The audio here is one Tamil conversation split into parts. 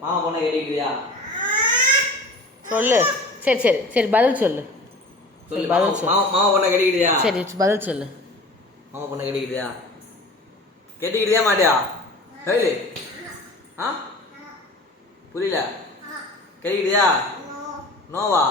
மாமா பொண்ணை கட்டிக்கிறியா? சொல்லு. சரி சரி சரி பதில் சொல்லு. சொல்லு. மாமா பொண்ணை கட்டிக்கிறியா? சரி பதில் சொல்லு. மாமா பொண்ணை கட்டிக்கிறியா? கட்டிக்கிறியா மாட்டியா? சொல்லு. ஆ புரியல. கட்டிக்கிறியா? நோவா?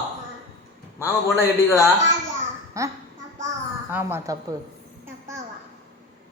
மாமா பொண்ணை கட்டிக்கடா. ஆமாம் தப்பு.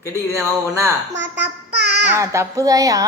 கட்டிக்கிறியா மாமா பொண்ணா? தப்புதாயா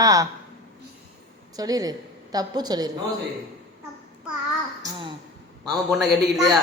சொல்லிடு. தப்பு சொல்லிடு. மாமா பொண்ணை கட்டிக்கிறியா?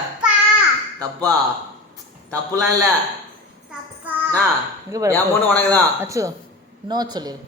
தப்பா? தப்புலாம் இல்ல. என் பொண்ணு உனக்கு தான். அச்சு நோ சொல்லிடு.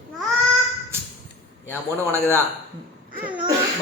என் பொண்ணு உனக்கு தான்.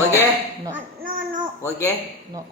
Okay okay. நோ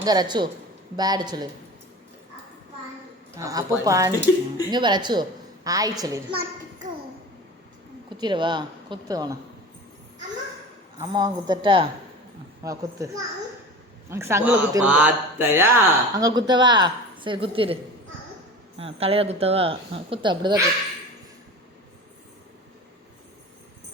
இங்க ரச்சு பேட் சொல்லிடு. அப்போ பான் இங்க பாரு அச்சு ஆய் சொல்லிடு. குத்திடவா? குத்து வேணா. அம்மா குத்தட்டா? வா குத்து. அங்கே சங்கில் குத்திடு. அங்கே குத்தவா? சரி குத்திடு. தலையில குத்தவா? குத்து அப்படிதான் குத்து.